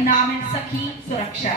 के नाम है सखी सुरक्षा।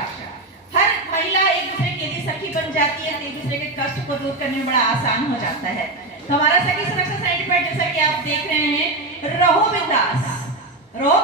हर महिला एक दूसरे के लिए सखी बन जाती है तो एक दूसरे के कष्ट को दूर करने में बड़ा आसान हो जाता है। तो हमारा सखी सुरक्षा सर्टिफिकेट जैसा कि आप देख रहे हैं, रहो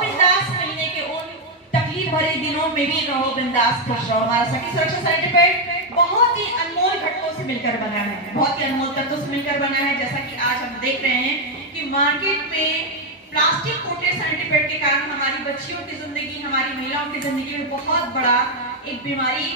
बिंदास महीने के उन तकलीफ भरे दिनों में भी रहो बिंदास, खुश रहो। हमारा सखी सुरक्षा सर्टिफिकेट बहुत ही अनमोल घटकों से मिलकर बना है, बहुत ही अनमोल तत्वों से मिलकर बना है। जैसा कि आज हम देख रहे हैं कि मार्केट में प्लास्टिक कोटेड सर्टिफिकेट के कारण हमारी बच्चियों की जिंदगी, हमारी महिलाओं की जिंदगी में बहुत बड़ा एक बीमारी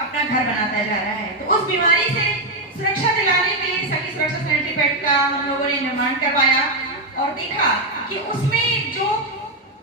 अपना घर बनाता जा रहा है। तो उस बीमारी से सुरक्षा दिलाने के लिए सखी सुरक्षा सर्टिफिकेट का हम लोगों ने निर्माण करवाया और देखा कि उसमें जो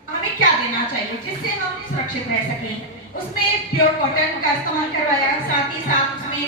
हमें क्या देना चाहिए जिससे हम सुरक्षित रह सकें। उसमें प्योर कॉटन का इस्तेमाल करवाया, साथ ही साथ उसमें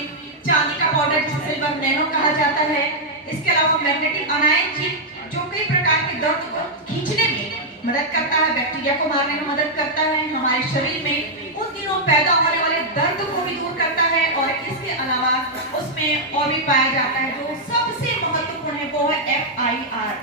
चांदी का पाउडर जिसे सिल्वर नैनो कहा जाता है। इसके अलावा मैग्नेटिक अनायन चिप जो कई प्रकार के दर्द को खींचने में मदद करता है, बैक्टीरिया को मारने में मदद करता है, हमारे शरीर में उन दिनों पैदा होने वाले दर्द को भी दूर करता है। और इसके अलावा उसमें और भी पाया जाता है जो सबसे महत्वपूर्ण है, वो है FIR,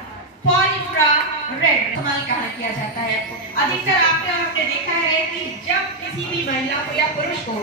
फॉर इंफ्रारेड इस्तेमाल किया जाता है। अधिकतर आपने देखा है कि जब किसी भी महिला को या पुरुष को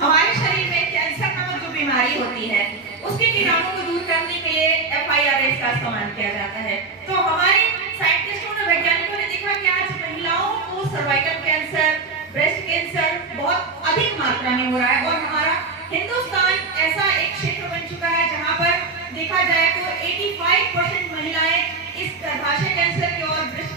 हमारे शरीर में कैंसर नामक जो बीमारी होती है उसके कीटाणु को दूर करने के लिए FIRS का इस्तेमाल किया जाता है। तो हमारे साइंटिस्टों ने, वैज्ञानिकों ने देखा कि आज महिलाओं को सर्वाइकल कैंसर, ब्रेस्ट कैंसर बहुत अधिक मात्रा में हो रहा है और हमारा हिंदुस्तान ऐसा एक क्षेत्र बन चुका है जहां पर देखा जाए तो 85% महिलाएं इस गर्भाशय कैंसर के और ब्रेस्ट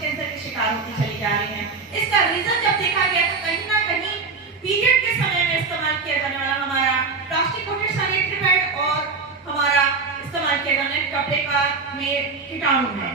कैंसर के शिकार होती चली जा रही हैं। इसका रीजन जब देखा गया तो कहीं ना कहीं पीरियड के समय में इस्तेमाल किया जाने वाला हमारा प्लास्टिक कोटेड सैनिटरी पैड और हमारा इस्तेमाल किया जाने कपड़े का में कीटाणु है।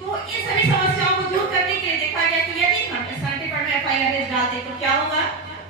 तो इन सभी समस्याओं को दूर करने के लिए देखा गया कि यदि हम सैनिटरी पैड में FIRS डालते तो क्या होगा,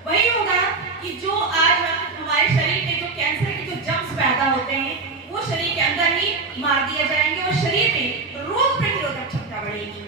वही होगा कि जो आज हमारे शरीर में जो कैंसर के जो जर्म्स पैदा होते हैं वो शरीर के अंदर ही मार दिए जाएंगे और शरीर में रोग प्रतिरोधक क्षमता बढ़ेगी।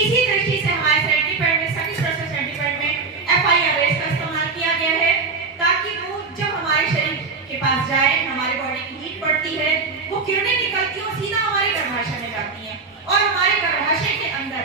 इसी दृष्टि से हमारे सैनिटरी पैड में, सखी सुरक्षा सैनिटरी पैड में FIRS का इस्तेमाल किया गया है ताकि वो जब हमारे शरीर के पास जाए, हमारे बॉडी की हीट पड़ती है, वो किरणें निकलती हैं और सीधा हमारे गर्भाशय में जाती हैं और हमारे गर्भाशय के अंदर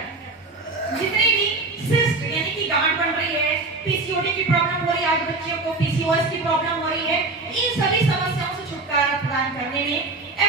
जितने भी सिस्ट यानी कि गांठ बन रही है, PCOD की प्रॉब्लम हो रही है, आज बच्चियों को PCOS की प्रॉब्लम हो रही है, इन सभी समस्याओं से छुटकारा प्रदान करने में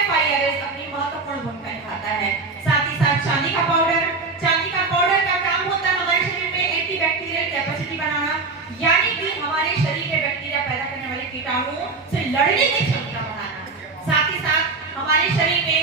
FIRS अपनी महत्वपूर्ण भूमिका निभाता है। साथ ही साथ चांदी का पाउडर का काम होता है हमारे शरीर में एंटीबैक्टीरियल कैपेसिटी बनाना, यानी कि हमारे शरीर के बैक्टीरिया पैदा करने वाले कीटाणुओं से लड़ने की क्षमता बढ़ाना। साथ ही साथ हमारे शरीर में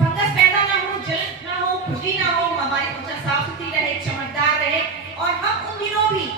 फंगस पैदा ना हो, जलन ना हो, खुजली ना हो, हमारी त्वचा साफ सुथरी रहे, चमकदार रहे और हम उन दिनों भी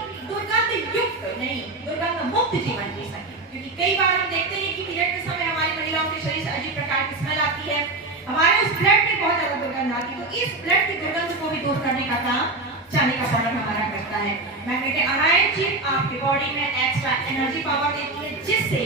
दुर्गंध मुक्त जीवन जी सके। क्योंकि कई बार हम देखते हैं कि पीरियड के समय हमारी महिलाओं के शरीर से अजीब प्रकार की स्मेल आती है, हमारे उस ब्लड में बहुत ज्यादा दुर्गंध आती है। तो इस ब्लड की दुर्गंध को भी दूर करने का काम चांदी का पाउडर हमारा करता है। मैग्नेटिक अनायन चिप आपकी बॉडी में एक्स्ट्रा एनर्जी पावर देती है जिससे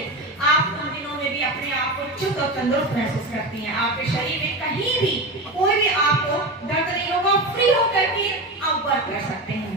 आप उन दिनों में भी अपने आप को चुस्त और तंदुरुस्त महसूस करती हैं। आपके शरीर में कहीं भी कोई भी आपको दर्द नहीं होगा, फ्री होकर के आप वर्क कर सकते हैं।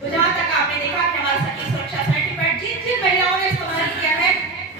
तो जहां तक आपने देखा कि हमारा सखी सुरक्षा सर्टिफिकेट जिन महिलाओं ने इस्तेमाल किया है,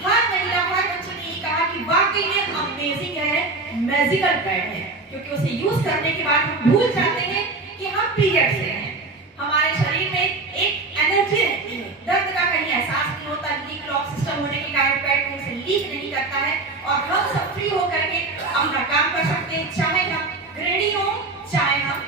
हर महिला, हर बच्ची ने ये कहा कि वाकई में अमेजिंग है, मैजिकल पैड है, क्योंकि उसे यूज करने के बाद हम भूल जाते हैं कि हम पीरियड से हैं। हमारे शरीर में एक एनर्जी रहती है, दर्द का कहीं एहसास नहीं होता, लीक लॉक सिस्टम होने के कारण पैड में से लीक नहीं करता है और हम सब फ्री होकर के अपना काम कर सकते हैं, चाहे हम गृहिणी हो चाहे हम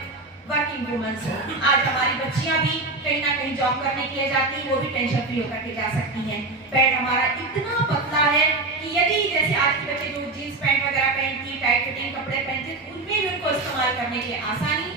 वर्किंग वुमेन्स हो। आज हमारी बच्चियां भी कहीं ना कहीं जॉब करने के लिए जाती हैं, वो भी टेंशन फ्री होकर के जा सकती हैं। पैड हमारा इतना पतला है कि यदि जैसे आज के बच्चे जो जींस पैंट वगैरह पहनती, टाइट फिटिंग कपड़े पहनते, उनमें भी उनको इस्तेमाल करने के लिए आसानी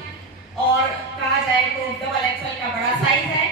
और कहा जाए तो डबल XL का बड़ा साइज है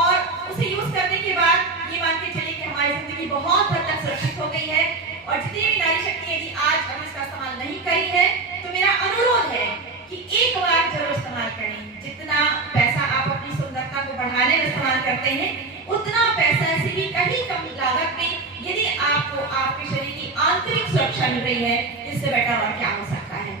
और उसे यूज करने के बाद ये मान के चलिए कि हमारी जिंदगी बहुत हद तक सुरक्षित हो गई है। और जितनी भी नारी शक्ति यदि आज हम इसका इस्तेमाल नहीं करी है तो मेरा अनुरोध है कि एक बार जरूर इस्तेमाल करें। जितना पैसा आप अपनी सुंदरता को बढ़ाने में इस्तेमाल करते हैं, उतना पैसा से भी कहीं कम लागत में यदि आपको आपके शरीर की आंतरिक सुरक्षा मिल रही है, इससे बेटर और क्या हो सकता है।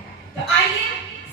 तो आइए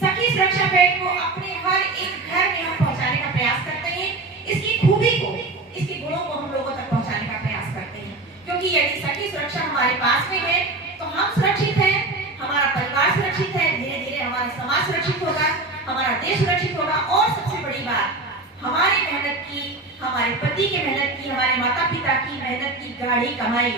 सखी सुरक्षा पैड को अपने हर एक घर में हम पहुंचाने का प्रयास करते हैं, इसकी खूबी को, इसके गुणों को हम लोगों तक पहुंचाने का प्रयास करते हैं। क्योंकि यदि सखी सुरक्षा हमारे पास में है तो हम सुरक्षित हैं, हमारा परिवार सुरक्षित है, धीरे धीरे हमारा समाज सुरक्षित होगा, हमारा देश सुरक्षित होगा और सबसे बड़ी बात हमारी मेहनत की, हमारे हमारे पति की मेहनत की, हमारे माता पिता की मेहनत की गाड़ी कमाई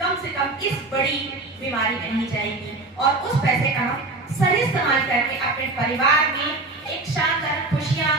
कम से कम इस बड़ी बीमारी में नहीं जाएगी, और उस पैसे का हम सही इस्तेमाल करके अपने परिवार में एक शानदार खुशियां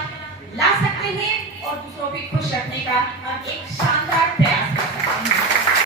ला सकते हैं और दूसरों को खुश रखने का हम एक शानदार